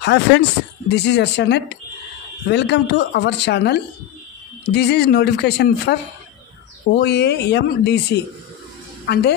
Hi friends, this is Arshanet. Welcome to our channel. This is notification for OAMDC అంటే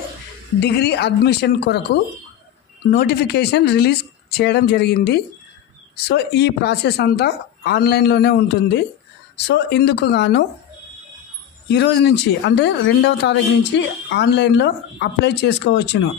degree admission కొరకు notification release చేయడం జరిగింది. So ఈ process అంతా ఆన్లైన్లోనే ఉంటుంది. సో ఇందుకు గాను ఈరోజు నుంచి అంటే 2వ తారీఖు నుంచి ఆన్లైన్లో అప్లై చేసుకోవచ్చును.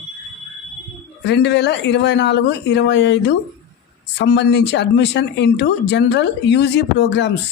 2024-25 సంబంధించి admission into general UG programs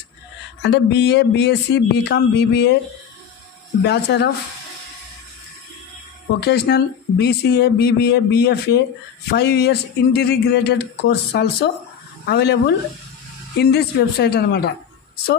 అంటే BA, BSc, BCom, BBA, bachelor of vocational, BCA, BBA, BFA 5 years integrated course also available in this website అనమాట. సో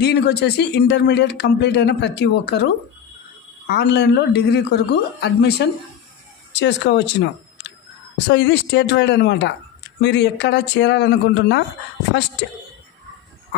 దీనికి వచ్చేసి ఇంటర్మీడియట్ కంప్లీట్ అయిన ప్రతి ఒక్కరూ ఆన్లైన్లో డిగ్రీ కొరకు అడ్మిషన్ చేసుకోవచ్చును. సో ఇది స్టేట్ వైడ్ అనమాట. మీరు ఎక్కడ చేరాలనుకుంటున్నా ఫస్ట్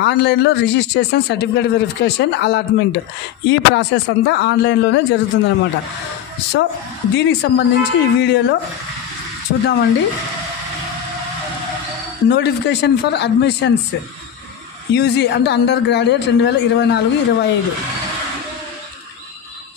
ఆన్లైన్లో రిజిస్ట్రేషన్, సర్టిఫికేట్ వెరిఫికేషన్, అలాట్మెంట్ ఈ ప్రాసెస్ అంతా ఆన్లైన్లోనే జరుగుతుందన్నమాట. సో దీనికి సంబంధించి ఈ వీడియోలో చూద్దామండి. నోటిఫికేషన్ ఫర్ అడ్మిషన్స్ యూజీ అంటే అండర్ గ్రాడ్యుయేట్ 2024-25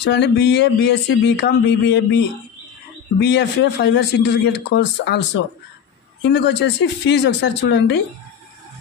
చూడండి. BA, BSc, BCom, BBA, BFA 5 years integrated course also. ఇందుకు వచ్చేసి ఫీజు ఒకసారి చూడండి.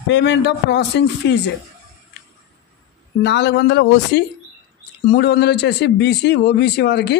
Payment of processing fee 400 OC, 300 వచ్చేసి BC, OBC వారికి,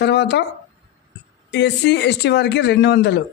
తర్వాత SC, ST వారికి 200.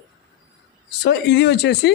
సో ఇది వచ్చేసి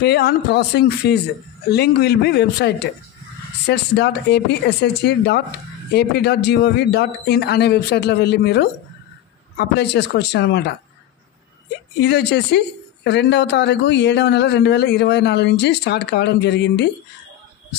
pay on processing fee. Link will be website sets.apshe.ap.gov.in అనే వెబ్సైట్లో వెళ్ళి మీరు అప్లై చేసుకోవచ్చు అనమాట. ఇది వచ్చేసి 2వ తారీఖు 7వ నెల 2024 నుంచి స్టార్ట్ కావడం జరిగింది.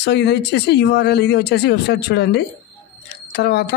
సో ఇది వచ్చేసి URL, ఇది వచ్చేసి వెబ్సైట్ చూడండి. తర్వాత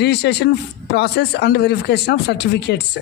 registration process and verification of certificates,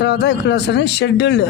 తర్వాత ఇక్కడ వస్తుంది scheduled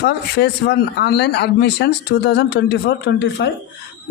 for phase 1 online admissions 2024-25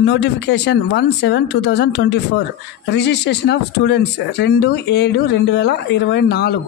notification 1/7/2024 registration of students 2/7/2024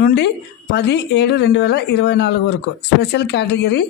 నుండి 10/7/2024 వరకు. స్పెషల్ కేటగిరీ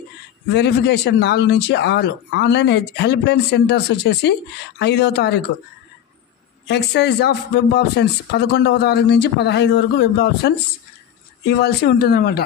వెరిఫికేషన్ 4 నుంచి 6. ఆన్లైన్ హెల్ప్ లైన్ సెంటర్స్ వచ్చేసి 5వ తారీఖు. ఎక్సైజ్ ఆఫ్ వెబ్ ఆప్షన్స్ 11వ తారీఖు నుంచి 15 వరకు వెబ్ ఆప్షన్స్ ఇవ్వాల్సి ఉంటుందన్నమాట.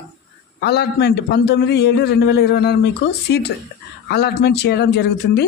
అలాట్మెంట్ 19/7/2024 మీకు సీట్ అలాట్మెంట్ చేయడం జరుగుతుంది.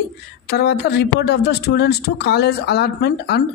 తర్వాత report of the students to college allotment and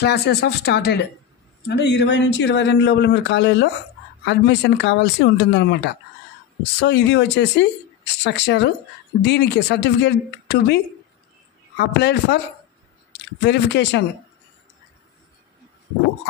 classes of started అంటే 20 నుంచి 22 లోపల మీరు కాలేజ్లో అడ్మిషన్ కావాల్సి ఉంటుందన్నమాట. సో ఇది వచ్చేసి స్ట్రక్చరు. దీనికి certificate to be applied for verification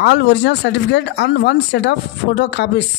all original certificate and 1 set of photo copies,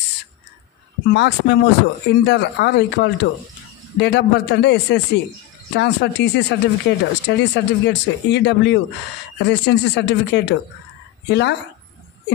marks memos inter or equal to, date of birth అంటే SSC, transfer TC certificate, study certificates, EW residency certificate, ఇలా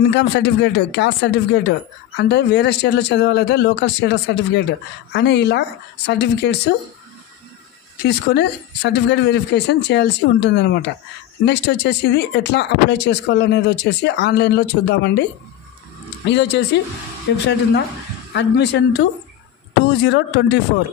income certificate, caste certificate అంటే వేరే స్టేట్లో చదవాలైతే local status certificate అని ఇలా certificates తీసుకొని certificate verification చేయాల్సి ఉంటుందన్నమాట. నెక్స్ట్ వచ్చేసి ఇది ఎట్లా అప్లై చేసుకోవాలనేది వచ్చేసి ఆన్లైన్లో చూద్దామండి. ఇది వచ్చేసి వెబ్సైట్ ఉందా, అడ్మిషన్ టు 2024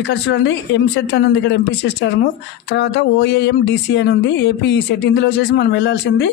ఇక్కడ చూడండి. MSET అని ఉంది, ఇక్కడ MPC టర్మ్, తర్వాత OAMDC అని ఉంది, AP ESET. ఇందులో వచ్చేసి మనం వెళ్ళాల్సింది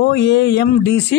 OAMDC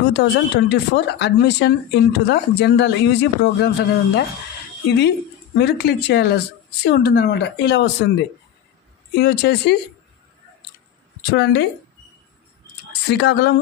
2024 admission into the general UG programs అనేది ఉందా, ఇది మీరు క్లిక్ చేయాల్సి ఉంటుందన్నమాట. ఇలా వస్తుంది. ఇది వచ్చేసి చూడండి శ్రీకాకుళం,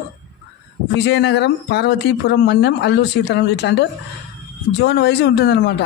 విజయనగరం, పార్వతీపురం, మన్యం, అల్లూరు సీతారాం ఇట్లా అంటే జోన్ వైజ్ ఉంటుందన్నమాట.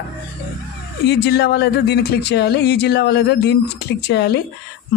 ఈ జిల్లా వాళ్ళైతే దీన్ని క్లిక్ చేయాలి, ఈ జిల్లా వాళ్ళైతే దీన్ని క్లిక్ చేయాలి.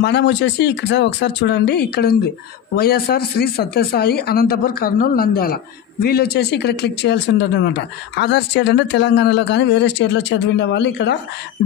మనం వచ్చేసి ఇక్కడ ఒకసారి చూడండి, ఇక్కడ ఉంది వైఎస్ఆర్ శ్రీ సత్యసాయి అనంతపురం, కర్నూలు, నంద్యాల. వీళ్ళు వచ్చేసి ఇక్కడ క్లిక్ చేయాల్సి ఉంటుంది అనమాట. అదర్ స్టేట్ అంటే తెలంగాణలో కానీ వేరే స్టేట్లో చదివిన వాళ్ళు ఇక్కడ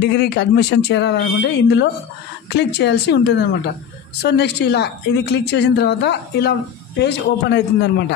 డిగ్రీకి అడ్మిషన్ చేరాలనుకుంటే ఇందులో క్లిక్ చేయాల్సి ఉంటుంది అనమాట. సో నెక్స్ట్ ఇలా ఇది క్లిక్ చేసిన తర్వాత ఇలా పేజ్ ఓపెన్ అవుతుంది అనమాట.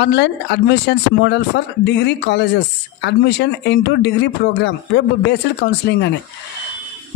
Online admissions model for degree colleges, admission into degree program, web based counselling అని.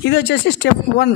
ఇది వచ్చేసి step 1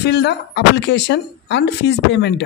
fill the application and fee payment.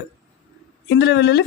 ఇందులో వెళ్ళి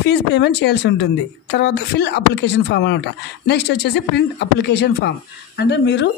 ఫీజ్ పేమెంట్ చేయాల్సి ఉంటుంది. తర్వాత ఫిల్ అప్లికేషన్ ఫామ్ అనమాట. నెక్స్ట్ వచ్చేసి ప్రింట్ అప్లికేషన్ ఫామ్. అంటే మీరు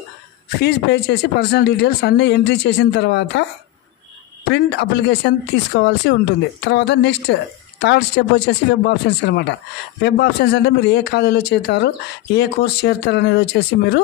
ఫీజ్ పే చేసి పర్సనల్ డీటెయిల్స్ అన్నీ ఎంట్రీ చేసిన తర్వాత ప్రింట్ అప్లికేషన్ తీసుకోవాల్సి ఉంటుంది. తర్వాత నెక్స్ట్ థర్డ్ స్టెప్ వచ్చేసి వెబ్ ఆప్షన్స్ అనమాట. వెబ్ ఆప్షన్స్ అంటే మీరు ఏ కాలేజీలో చేరుతారు, ఏ కోర్స్ చేరుతారు అనేది వచ్చేసి మీరు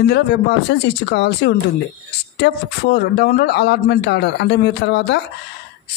ఇందులో వెబ్ ఆప్షన్స్ ఇచ్చుకోవాల్సి ఉంటుంది. Step 4 download allotment order. అంటే మీరు తర్వాత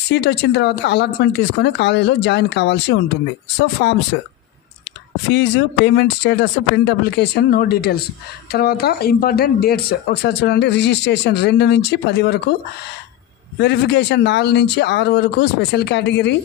సీట్ వచ్చిన తర్వాత అలాట్మెంట్ తీసుకొని కాలేజీలో జాయిన్ కావాల్సి ఉంటుంది. So forms, fee, payment status, print application, know details. తర్వాత ఇంపార్టెంట్ డేట్స్ ఒకసారి చూడండి. రిజిస్ట్రేషన్ 2 నుంచి 10 వరకు, వెరిఫికేషన్ 4 నుంచి 6 వరకు, స్పెషల్ కేటగిరీ.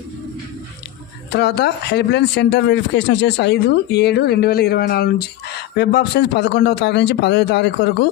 తర్వాత హెల్ప్ లైన్ సెంటర్ వెరిఫికేషన్ వచ్చేసి 5/7/2024 నుంచి, వెబ్ ఆప్షన్స్ 11వ తారీఖు నుంచి 10వ తారీఖు వరకు,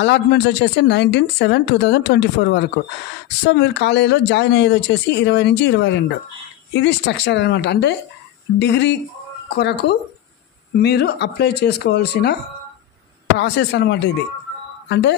అలాట్మెంట్స్ వచ్చేసి 19/7/2024 వరకు. సో మీరు కాలేజీలో జాయిన్ అయ్యేది వచ్చేసి 20 నుంచి 22. ఇది స్ట్రక్చర్ అనమాట. అంటే డిగ్రీ కొరకు మీరు అప్లై చేసుకోవాల్సిన ప్రాసెస్ అనమాట ఇది. అంటే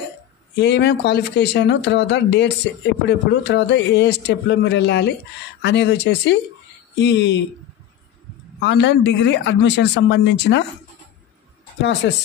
ఏమేమి క్వాలిఫికేషన్, తర్వాత డేట్స్ ఎప్పుడెప్పుడు, తర్వాత ఏ స్టెప్లో మీరు వెళ్ళాలి అనేది వచ్చేసి ఈ ఆన్లైన్ డిగ్రీ అడ్మిషన్ సంబంధించిన process.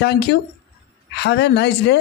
Thank you. Have a nice day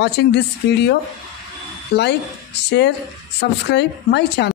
watching this video. Like, share, subscribe my channel.